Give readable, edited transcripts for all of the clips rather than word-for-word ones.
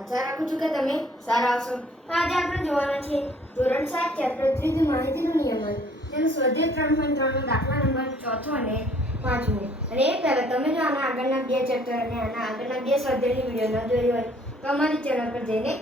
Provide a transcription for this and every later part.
આશા રાખું છું કે તમે સારા હશો. તો આજે આપણે જોવાના છે ધોરણ 7 ચેપ્ટર 3 માહિતીનો નિયમન જેનો સ્વાધ્યાય 3.3 નો દાખલા નંબર 4 અને 5મો. અને એ પહેલા તમે જો આના આગળના બે ચેપ્ટર અને આના આગળના બે સ્વાધ્યાયની વિડીયો ન જોઈ હોય તો અમારી ચેનલ પર જઈને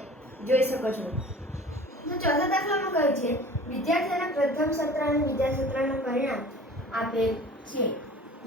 જોઈ શકો છો. તો ચોથા દાખલામાં કહ્યું છે વિદ્યાર્થીઓના પ્રથમ સત્ર અને બીજા સત્રનું પરિણામ આપેલ છે.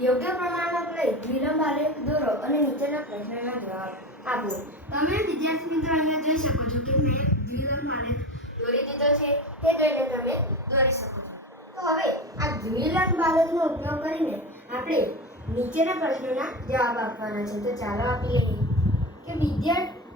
યોગ્ય પ્રમાણમાં લઈ દ્વિલંબ આલેખ દોરો અને નીચેના પ્રશ્નના જવાબ આપો. તમે વિદ્યાર્થી મિત્રો અહીંયા જોઈ શકો છો કે મેં દ્વિલંબ આલેખ દોરી દીધો છે, તે જોઈને તમે દોરી શકો છો. તો હવે આ દ્વિલંબ આલેખનો ઉપયોગ કરીને આપણે નીચેના પ્રશ્નોના જવાબ આપવાના છે. તો ચાલો આપીએ કે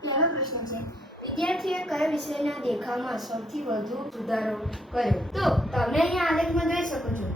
પહેલો પ્રશ્ન છે વિદ્યાર્થીએ કયા વિષયના દેખાવમાં સૌથી વધુ સુધારો કર્યો. તો તમે અહીંયા આલેખમાં જોઈ શકો છો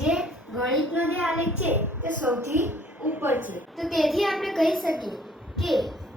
જે ગણિતનો જે આલેખ છે તે સૌથી ઉપર છે. તો તેથી આપણે કહી શકીએ કે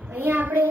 અહીંયા આપણે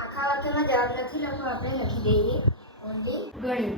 આખા વાક્યમાં જવાબ નથી લખવો, આપણે લખી દઈએ ઓનલી ગણિત.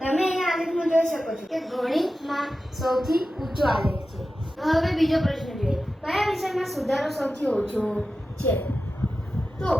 તમે અહીંયા આલેખમાં જોઈ શકો છો કે ગણિતમાં સૌથી ઊંચો આલેખ છે. તો હવે બીજો પ્રશ્ન જોઈએ કયા વિષયમાં સુધારો સૌથી ઓછો છે. તો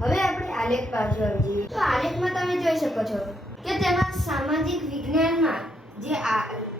હવે આપણે આલેખ બાજુ આવી જઈએ. તો આલેખમાં તમે જોઈ શકો છો કે તેમાં સામાજિક વિજ્ઞાનમાં જે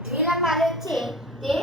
દ્વિલંબ આલેખ છે તે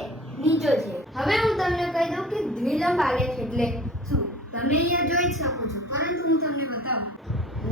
નીચો છે. હવે હું તમને કહી દઉં કે દ્વિલંબ આલેખ એટલે શું. તમે અહીંયા જોઈ શકો છો પરંતુ હું તમને બતાવું.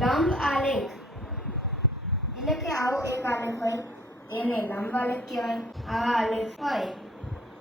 લંબ આલેખ એટલે કે આવો એક આલેખ હોય તેને લંબ આલેખ કહેવાય. આવા આલેખ હોય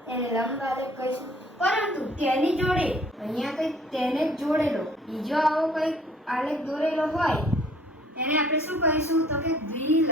તેને લંબ આલેખ કહીશું. પરંતુ તેની જોડે અહીંયા કંઈક તેને જોડેલો બીજો આવો કંઈક આલેખ દોરેલો હોય તેને આપણે શું કહીશું તો કે દ્વિલંબ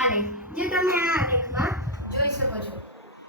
આલેખ, જે તમે આ આલેખમાં જોઈ શકો છો.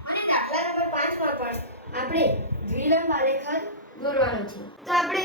અને દાખલા નંબર 5માં પણ આપણે દ્વિલંબ આલેખ જ દોરવાનો છે. તો આપણે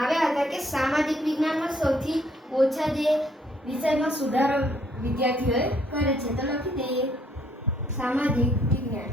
આવ્યા હતા કે સામાજિક વિજ્ઞાનમાં સૌથી ઓછા જે વિષયમાં સુધારો વિદ્યાર્થીઓએ કરે છે. તો લખી દઈએ સામાજિક વિજ્ઞાન.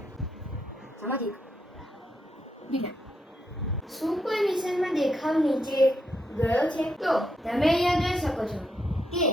શું કોઈ વિષયમાં દેખાવ નીચે ગયો છે. તો તમે અહીંયા જોઈ શકો છો કે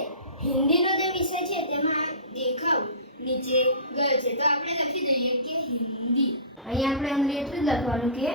હિન્દીનો જે વિષય છે તેમાં દેખાવ નીચે ગયો છે. તો આપણે લખી દઈએ કે હિન્દી. અહીંયા આપણે અંદર એટલું જ લખવાનું કે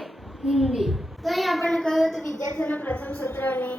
હિન્દી. તો અહીં આપણને કહ્યું હતું વિદ્યાર્થીઓના પ્રથમ સત્ર અને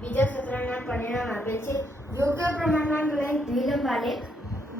બીજા સત્રના પરિણામ આપે છે. યોગ્ય પ્રમાણમાં લઈ દ્વિલંબ આલેખ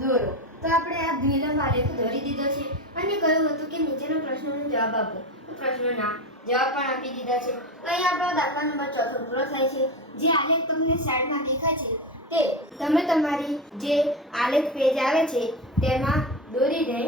દોરો. તો આપણે આ દ્વિલંબ આલેખ દોરી દીધો છે અને કહ્યું હતું કે નીચેના પ્રશ્નોનો જવાબ આપો. તો પ્રશ્નોના જવાબ પણ આપી દીધા છે. તો અહીં આપણો દાખલા નંબર 4 પૂરો થાય છે. જે આલેખ તમને સાઈડમાં દેખાય છે તે તમે તમારી જે આલેખ પેજ આવે છે તેમાં દોરીને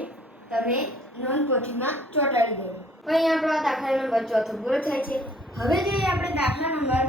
તમે નોંધપોથીમાં ચોંટાડી દો. તો અહીં આપણો દાખલા નંબર 4 પૂરો થાય છે. હવે જોઈએ આપણે દાખલા નંબર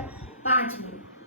5.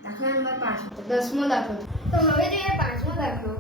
દાખલા નંબર 5 તો 10મો દાખલો. તો હવે જોઈએ 5મો દાખલો.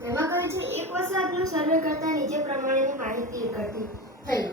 તેમાં કહે છે એક વસાહતનો સર્વે કરતા નીચે પ્રમાણેની માહિતી એકઠી થઈ.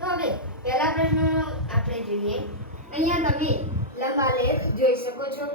તો હવે પહેલા પ્રશ્ન આપણે જોઈએ. અહીંયા તમે લંબ આલેખ જોઈ શકો છો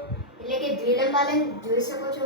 એટલે કે દ્વિલંબ આલેખ જોઈ શકો છો.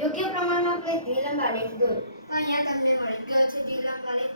યોગ્ય પ્રમાણમાં આપણે દ્વિલંબ આલેખ દોરો. તો અહીંયા તમને મળી ગયો છે દ્વિલંબ આલેખ.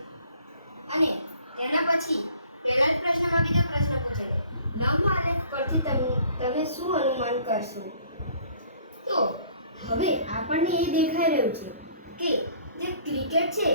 અને તેના પછી પહેલા જ પ્રશ્નમાં બીજો પ્રશ્ન પૂછાયો લંબ આલેખ પરથી તમે શું અનુમાન કરશો. તો હવે આપણને એ દેખાઈ રહ્યું છે કે જે ક્રિકેટ છે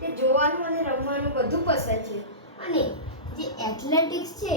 તે જોવાનું અને રમવાનું બધું પસંદ છે અને જે એથ્લેટિક્સ છે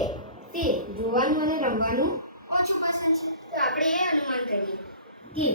તે જોવાનું અને રમવાનું ઓછું પસંદ છે. તો આપણે એ અનુમાન કરીએ કે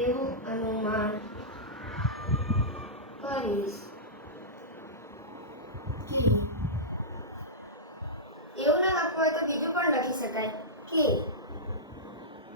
એવું અનુમાન કરીશ એવું ના લખવું હોય તો બીજું પણ લખી શકાય કે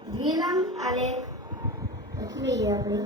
દ્વિલંબ આલેખ લખી લઈએ આપણે.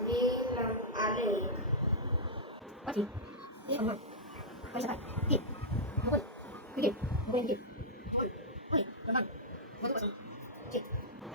દ્વિલંબ આલેખ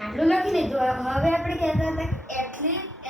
આટલું લખી લીધું. હવે આપણે કહેતા હતા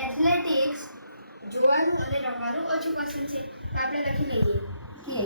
એથ્લેટિક્સ જોવાનું અને રમવાનું ઓછું પસંદ છે. તો આપણે લખી લઈએ કે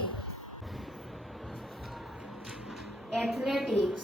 એથ્લેટિક્સ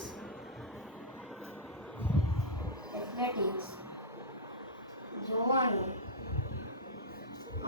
જોવાનું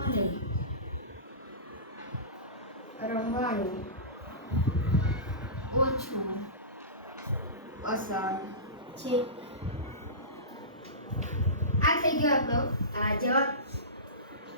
અને રમવાનું ઓછું પસંદ છે. આ થઈ ગયો આપણો જવાબ.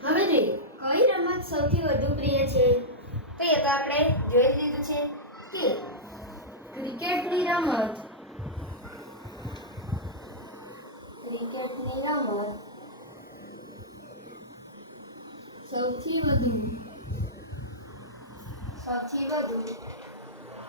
હવે જોઈએ કઈ રમત સૌથી વધુ પ્રિય છે. તો એ તો આપણે જોઈ લીધું છે કે ક્રિકેટની રમત સૌથી વધુ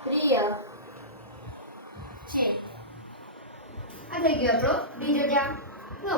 પ્રિય છે. આ થઈ ગયો આપણો બીજો જવાબ. તો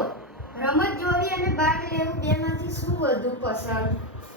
રમત જોવી અને ભાગ લેવું બેમાંથી શું વધુ પસંદ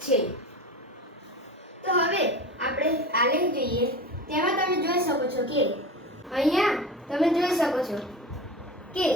છે? તો હવે આપણે આલેખ જોઈએ. તેમાં તમે જોઈ શકો છો કે અહીંયા તમે જોઈ શકો છો કે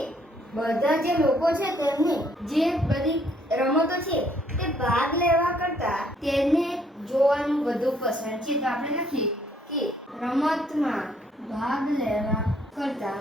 બધા જે લોકો છે તેમને જે બધી રમતો છે તે ભાગ લેવા કરતા તેને જોવાનું વધુ પસંદ છે. તો આપણે લખીએ કે રમતમાં ભાગ લેવા કરતા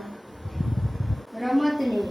રમતને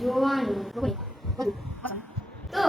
જોવાનું વધુ પસંદ. તો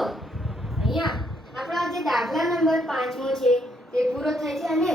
અહીંયા આપણો જે દાખલા નંબર 5મો છે તે પૂરો થાય છે અને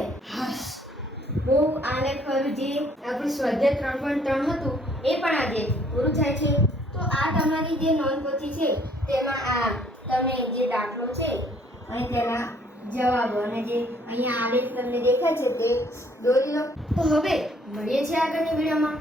બહુ આને ખરું જે આપણું સ્વાધ્યાય 3.3 હતું એ પણ આજે પૂરું થાય છે. તો આ તમારી જે નોંધપોથી છે તેમાં આ તમે જે દાખલો છે અહીં તેના જવાબો અને જે અહીંયા આલેખ તમને દેખાય છે તે દોરી લો. તો હવે મળીએ છીએ આગળની વિડીયોમાં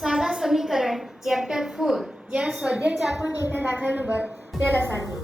સાદા સમીકરણ ચેપ્ટર 4 જ્યાં સ્વાધ્યાય 4.1 દાખલા નંબર પહેલા સાથે.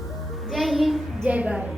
જય હિન્દ, જય ભારત.